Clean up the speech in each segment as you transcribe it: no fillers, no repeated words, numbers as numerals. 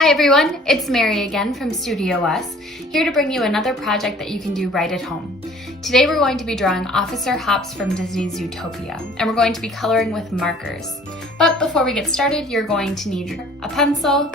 Hi everyone, it's Mary again from StudioUs, here to bring you another project that you can do right at home. Today we're going to be drawing Officer Hops from Disney's Zootopia, and we're going to be coloring with markers. But before we get started, you're going to need a pencil,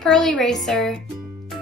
pearl eraser,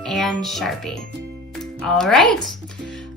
and Sharpie. All right,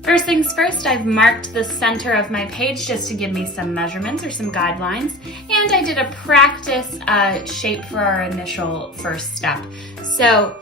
first things first, I've marked the center of my page just to give me some measurements or some guidelines, and I did a practice shape for our initial first step. So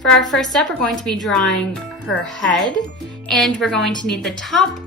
for our first step, we're going to be drawing her head, and we're going to need the top,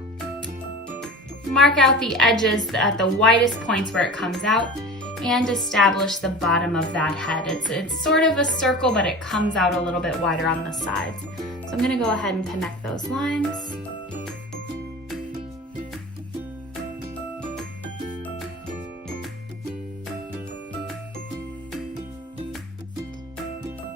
mark out the edges at the widest points where it comes out, and establish the bottom of that head. It's sort of a circle, but it comes out a little bit wider on the sides. So I'm gonna go ahead and connect those lines.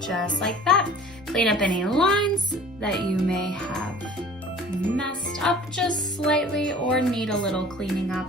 Just like that. Clean up any lines that you may have messed up just slightly or need a little cleaning up.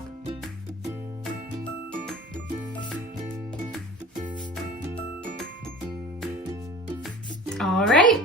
All right,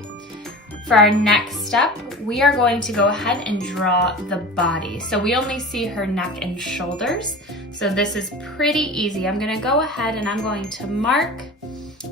for our next step, we are going to go ahead and draw the body. So we only see her neck and shoulders. So this is pretty easy. I'm gonna go ahead and I'm going to mark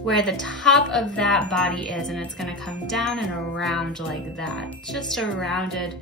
where the top of that body is, and it's gonna come down and around like that. Just a rounded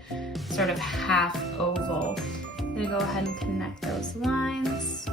sort of half oval. I'm gonna go ahead and connect those lines.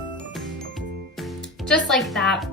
Just like that.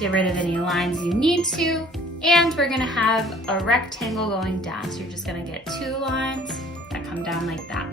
Get rid of any lines you need to. And we're gonna have a rectangle going down. So you're just gonna get two lines that come down like that.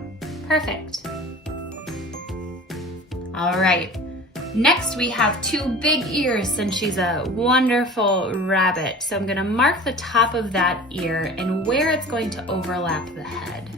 Perfect. All right. Next, we have two big ears since she's a wonderful rabbit. So I'm gonna mark the top of that ear and where it's going to overlap the head.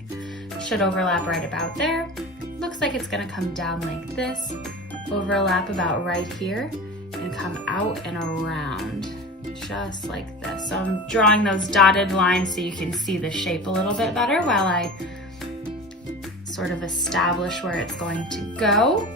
Should overlap right about there. Looks like it's gonna come down like this, overlap about right here, and come out and around, just like this. So I'm drawing those dotted lines so you can see the shape a little bit better while I sort of establish where it's going to go.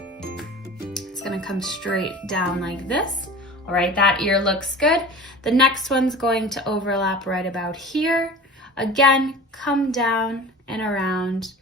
It's gonna come straight down like this. All right, that ear looks good. The next one's going to overlap right about here. Again, come down and around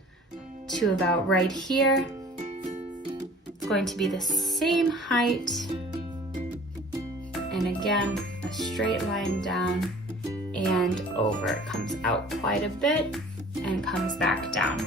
to about right here. It's going to be the same height. And again, a straight line down and over. It comes out quite a bit and comes back down.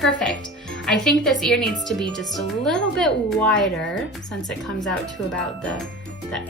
Perfect. I think this ear needs to be just a little bit wider since it comes out to about the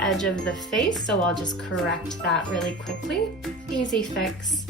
edge of the face, so I'll just correct that really quickly. Easy fix.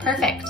Perfect.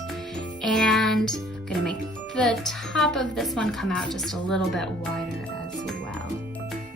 And I'm gonna make the top of this one come out just a little bit wider as well.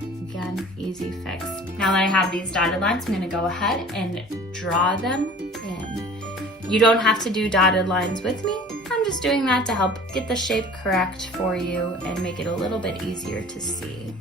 Again, easy fix. Now that I have these dotted lines, I'm gonna go ahead and draw them in. You don't have to do dotted lines with me. I'm just doing that to help get the shape correct for you and make it a little bit easier to see.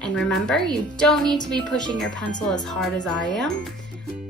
And remember, you don't need to be pushing your pencil as hard as I am.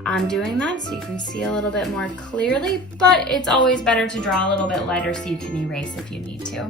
I'm doing that so you can see a little bit more clearly, but it's always better to draw a little bit lighter so you can erase if you need to.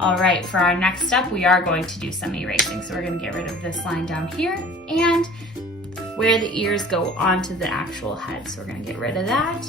All right, for our next step, we are going to do some erasing. So we're gonna get rid of this line down here and where the ears go onto the actual head. So we're gonna get rid of that.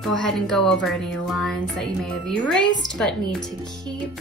Go ahead and go over any lines that you may have erased but need to keep.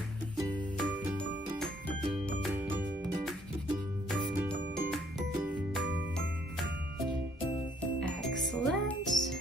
Excellent.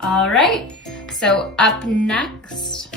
All right, so up next,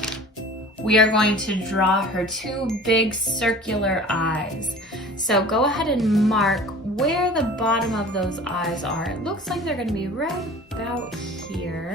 we are going to draw her two big circular eyes. So go ahead and mark where the bottom of those eyes are. It looks like they're gonna be right about here.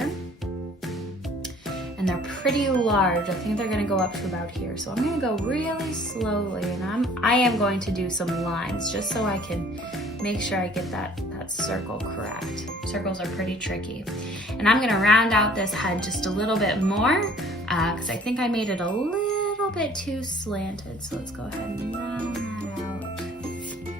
And they're pretty large. I think they're gonna go up to about here. So I'm gonna go really slowly, and I am going to do some lines just so I can make sure I get that circle correct. Circles are pretty tricky. And I'm gonna round out this head just a little bit more because I think I made it a little bit too slanted. So let's go ahead and round that out.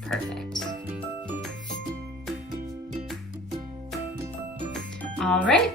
Perfect. All right,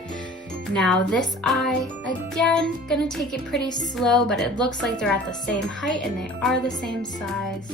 Now this eye, again, gonna take it pretty slow, but it looks like they're at the same height and they are the same size.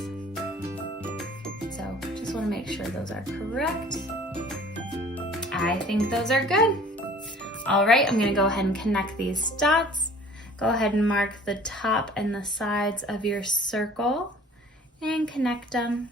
So just wanna make sure those are correct. I think those are good. All right, I'm gonna go ahead and connect these dots. Go ahead and mark the top and the sides of your circle and connect them,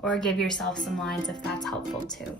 or give yourself some lines if that's helpful too.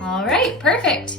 All right, perfect.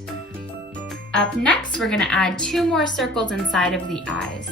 Up next, we're gonna add 2 more circles inside of the eyes.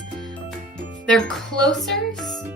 They're closer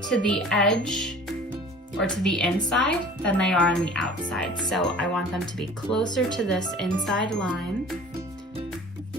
to the edge or to the inside than they are on the outside. So I want them to be closer to this inside line.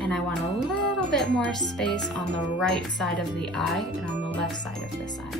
And I want a little bit more space on the right side of the eye and on the left side of this eye.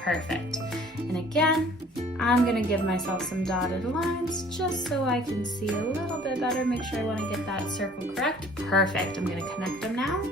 Perfect. And again, I'm gonna give myself some dotted lines just so I can see a little bit better. Make sure I wanna get that circle correct. Perfect, I'm gonna connect them now.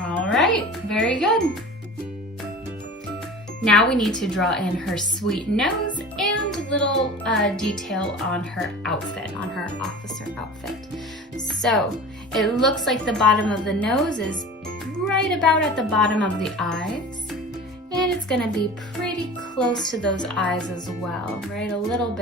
All right, very good. Now we need to draw in her sweet nose and little detail on her outfit, on her officer outfit. So it looks like the bottom of the nose is right about at the bottom of the eyes. And it's gonna be pretty close to those eyes as well, right? A little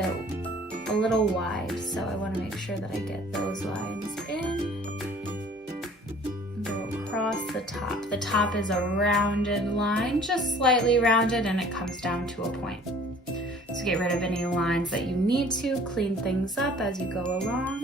wide. So I wanna make sure that I get those lines in. Across the top. The top is a rounded line, just slightly rounded, and it comes down to a point. So get rid of any lines that you need to, clean things up as you go along.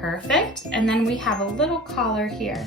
Perfect. And then we have a little collar here.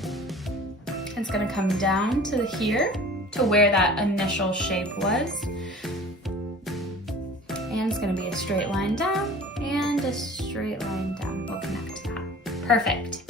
It's gonna come down to here, to where that initial shape was. And it's gonna be a straight line down and a straight line down. We'll connect that. Perfect.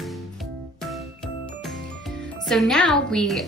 So now we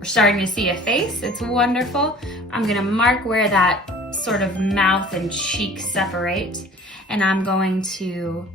are starting to see a face. It's wonderful. I'm gonna mark where that sort of mouth and cheek separate, and I'm going to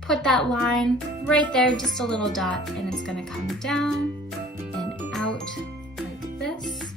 put that line right there, just a little dot, and it's gonna come down and out like this,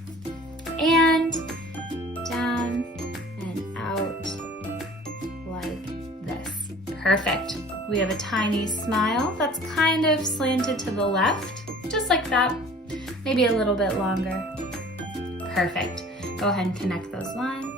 and down and out like this. Perfect. We have a tiny smile that's kind of slanted to the left, just like that, maybe a little bit longer. Perfect. Go ahead and connect those lines.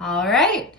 All right.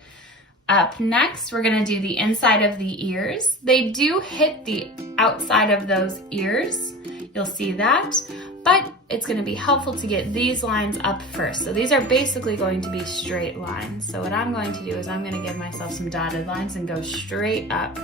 Up next, we're gonna do the inside of the ears. They do hit the outside of those ears. You'll see that, but it's gonna be helpful to get these lines up first. So these are basically going to be straight lines. So what I'm going to do is I'm gonna give myself some dotted lines and go straight up.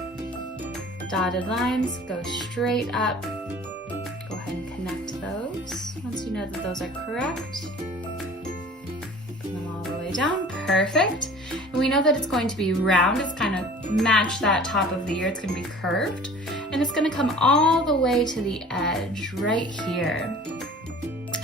Dotted lines, go straight up. Go ahead and connect those. Once you know that those are correct, bring them all the way down. Perfect. And we know that it's going to be round. It's kind of match that top of the ear. It's going to be curved. And it's going to come all the way to the edge right here.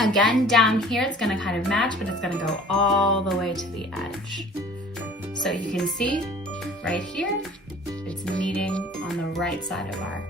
Again, down here, it's going to kind of match, but it's going to go all the way to the edge. So you can see right here, it's meeting on the right side of our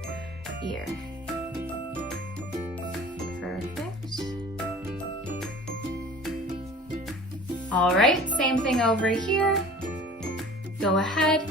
ear. Perfect. All right, same thing over here. Go ahead,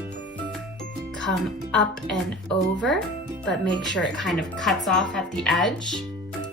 come up and over, but make sure it kind of cuts off at the edge.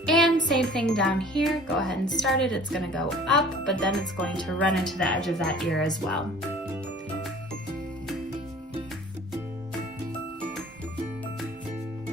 And same thing down here. Go ahead and start it. It's gonna go up, but then it's going to run into the edge of that ear as well.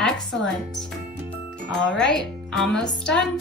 Excellent. All right, almost done.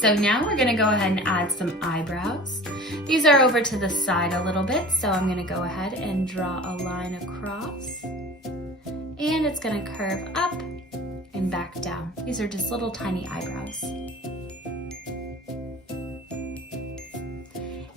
So now we're gonna go ahead and add some eyebrows. These are over to the side a little bit, so I'm gonna go ahead and draw a line across. And it's gonna curve up and back down. These are just little tiny eyebrows.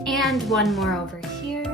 And one more over here.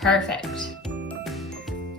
Perfect.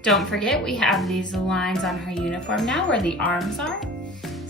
Don't forget, we have these lines on her uniform now where the arms are.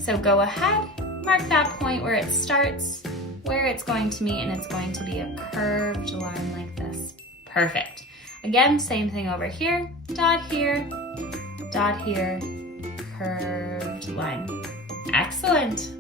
So go ahead, mark that point where it starts, where it's going to meet, and it's going to be a curved line like this. Perfect. Again, same thing over here, dot here, curved line. Excellent.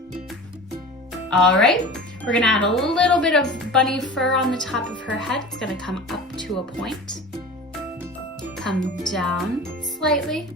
All right, we're gonna add a little bit of bunny fur on the top of her head. It's gonna come up to a point, come down slightly,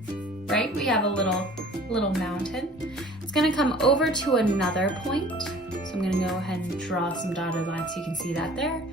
right? We have a little mountain. It's gonna come over to another point. So I'm gonna go ahead and draw some dotted lines so you can see that there.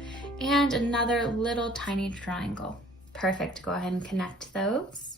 And another little tiny triangle. Perfect, go ahead and connect those.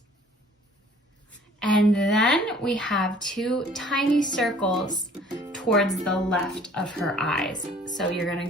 And then we have two tiny circles towards the left of her eyes. So you're gonna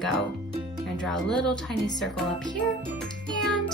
draw a little tiny circle up here and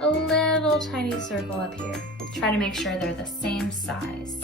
a little tiny circle up here. Try to make sure they're the same size.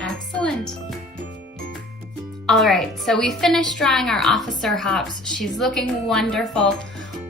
Excellent. All right, so we finished drawing our Officer Hops. She's looking wonderful.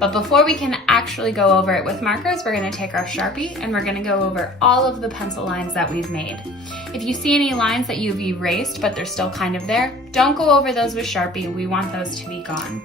But before we can actually go over it with markers, we're gonna take our Sharpie and we're gonna go over all of the pencil lines that we've made. If you see any lines that you've erased, but they're still kind of there, don't go over those with Sharpie. We want those to be gone.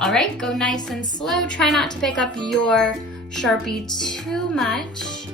All right, go nice and slow. Try not to pick up your Sharpie too much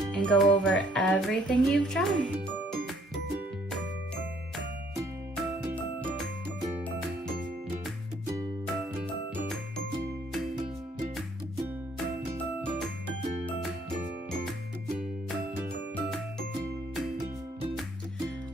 and go over everything you've drawn.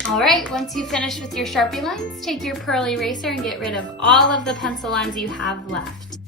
All right, once you finish with your Sharpie lines, take your pearl eraser and get rid of all of the pencil lines you have left.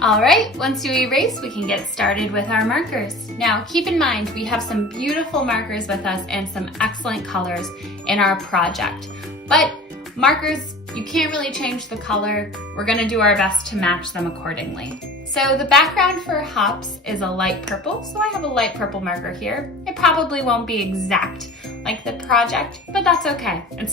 All right, once you erase, we can get started with our markers. Now, keep in mind, we have some beautiful markers with us and some excellent colors in our project. But markers, you can't really change the color. We're gonna do our best to match them accordingly. So the background for Hops is a light purple, so I have a light purple marker here. It probably won't be exact like the project, but that's okay. It's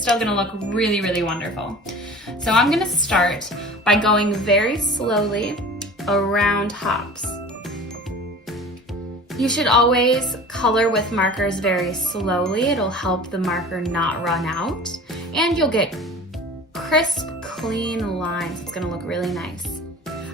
still gonna look really, really wonderful. So I'm gonna start by going very slowly around Hops. You should always color with markers very slowly. It'll help the marker not run out, and you'll get crisp, clean lines. It's gonna look really nice.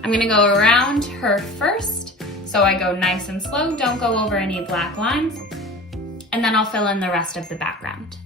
I'm gonna go around her first, so I go nice and slow, don't go over any black lines, and then I'll fill in the rest of the background.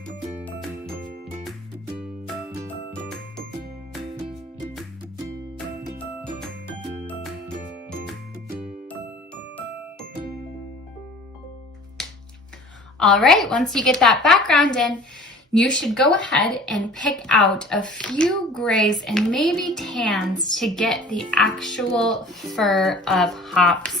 All right, once you get that background in, you should go ahead and pick out a few grays and maybe tans to get the actual fur of Hops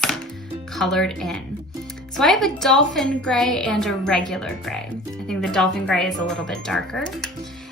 colored in. So I have a dolphin gray and a regular gray. I think the dolphin gray is a little bit darker,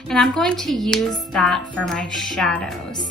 and I'm going to use that for my shadows.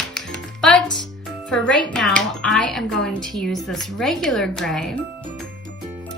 But for right now, I am going to use this regular gray.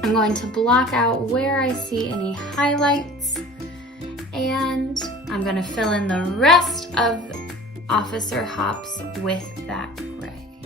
I'm going to block out where I see any highlights, and I'm going to fill in the rest of Officer Hops with that gray.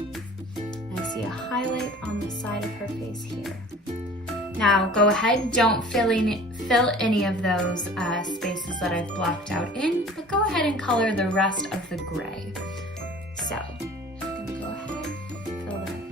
I see a highlight on the side of her face here. Now go ahead, don't fill any of those spaces that I've blocked out in, but go ahead and color the rest of the gray. So I'm going to go ahead and fill that in.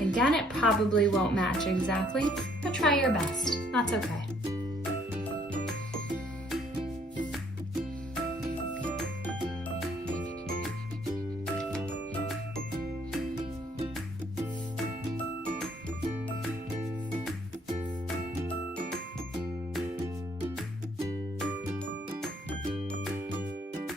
Again, it probably won't match exactly, but try your best. That's okay.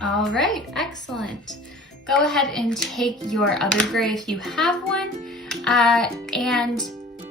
All right, excellent. Go ahead and take your other gray if you have one, and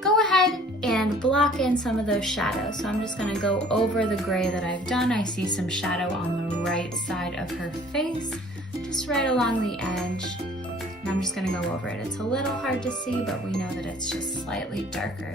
go ahead and block in some of those shadows. So I'm just gonna go over the gray that I've done. I see some shadow on the right side of her face, just right along the edge. And I'm just gonna go over it. It's a little hard to see, but we know that it's just slightly darker.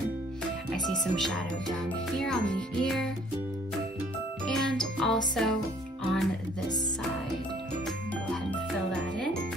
I see some shadow down here on the ear and also on this side. Go ahead and fill that in.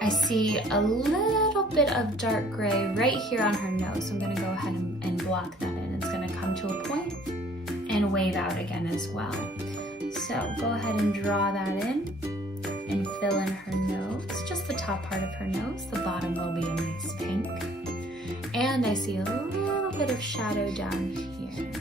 I see a little bit of dark gray right here on her nose. So I'm gonna go ahead and block that in. It's gonna come to a point and wave out again as well. So go ahead and draw that in and fill in her nose, just the top part of her nose. The bottom will be a nice pink. And I see a little bit of shadow down here.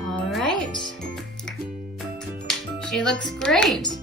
All right, she looks great.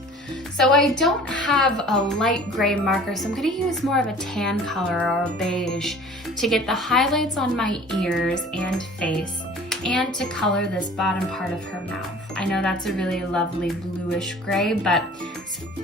So I don't have a light gray marker, so I'm gonna use more of a tan color or a beige to get the highlights on my ears and face and to color this bottom part of her mouth. I know that's a really lovely bluish gray, but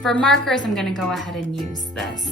for markers, I'm gonna go ahead and use this.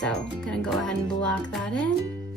So I'm gonna go ahead and block that in.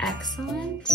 Excellent.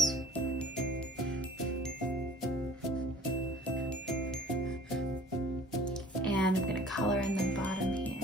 And I'm gonna color in the bottom here.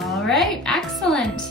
All right, excellent.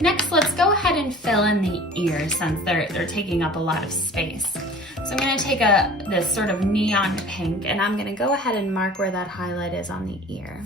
Next, let's go ahead and fill in the ears since they're taking up a lot of space. So I'm gonna take this sort of neon pink and I'm gonna go ahead and mark where that highlight is on the ear.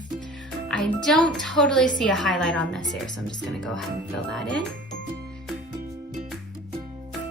I don't totally see a highlight on this ear, so I'm just gonna go ahead and fill that in.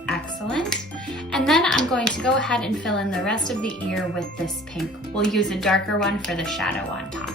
Excellent. And then I'm going to go ahead and fill in the rest of the ear with this pink. We'll use a darker one for the shadow on top.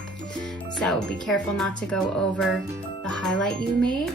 So be careful not to go over the highlight you made.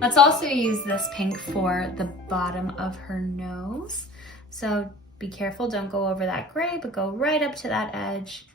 Let's also use this pink for the bottom of her nose. So be careful, don't go over that gray, but go right up to that edge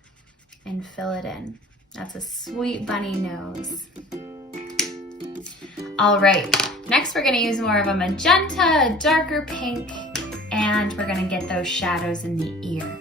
and fill it in. That's a sweet bunny nose. All right, next we're gonna use more of a magenta, a darker pink, and we're gonna get those shadows in the ear.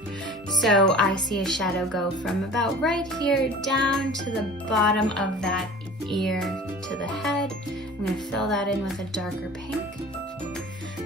So I see a shadow go from about right here down to the bottom of that ear to the head. I'm gonna fill that in with a darker pink.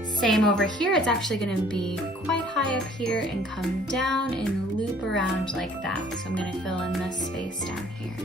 Same over here, it's actually gonna be quite high up here and come down and loop around like that. So I'm gonna fill in this space down here.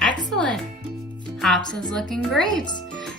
Excellent. Hops is looking great.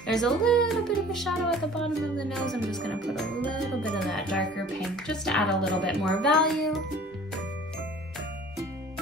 There's a little bit of a shadow at the bottom of the nose. I'm just gonna put a little bit of that darker pink just to add a little bit more value.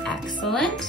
Excellent.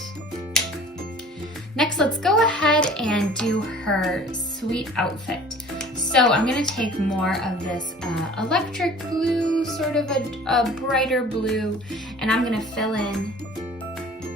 Next, let's go ahead and do her sweet outfit. So I'm gonna take more of this electric blue, sort of a brighter blue, and I'm gonna fill in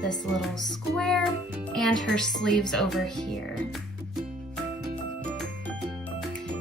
this little square and her sleeves over here.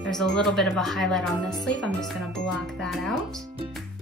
There's a little bit of a highlight on this sleeve. I'm just gonna block that out.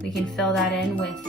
We can fill that in with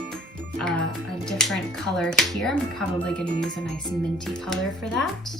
a different color here. I'm probably gonna use a nice minty color for that.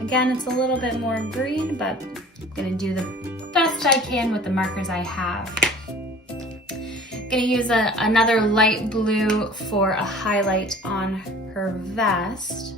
Again, it's a little bit more green, but I'm gonna do the best I can with the markers I have. Gonna use another light blue for a highlight on her vest.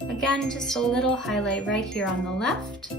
Again, just a little highlight right here on the left.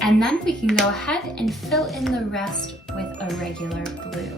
And then we can go ahead and fill in the rest with a regular blue.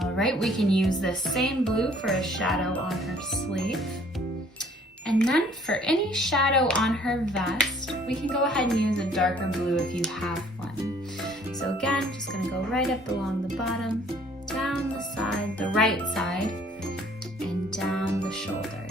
All right, we can use this same blue for a shadow on her sleeve. And then for any shadow on her vest, we can go ahead and use a darker blue if you have one. So again, just gonna go right up along the bottom, down the side, the right side, and down the shoulder,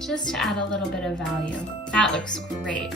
just to add a little bit of value. That looks great.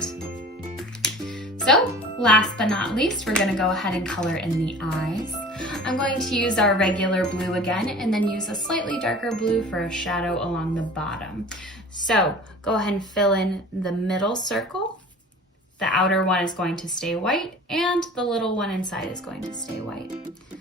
So last but not least, we're gonna go ahead and color in the eyes. I'm going to use our regular blue again and then use a slightly darker blue for a shadow along the bottom. So go ahead and fill in the middle circle. The outer one is going to stay white and the little one inside is going to stay white.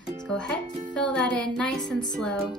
Let's go ahead, fill that in nice and slow.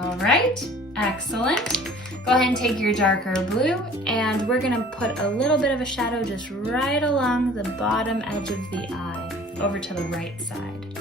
All right, excellent. Go ahead and take your darker blue and we're gonna put a little bit of a shadow just right along the bottom edge of the eye, over to the right side.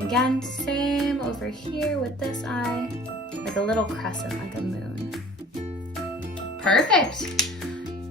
Again, same over here with this eye, like a little crescent, like a moon. Perfect.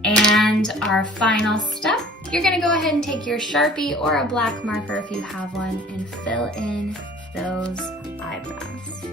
And our final step, you're gonna go ahead and take your Sharpie or a black marker if you have one and fill in those eyebrows.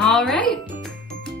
All right,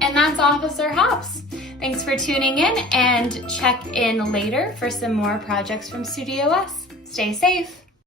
and that's Officer Hops. Thanks for tuning in and check in later for some more projects from StudioUs. Stay safe.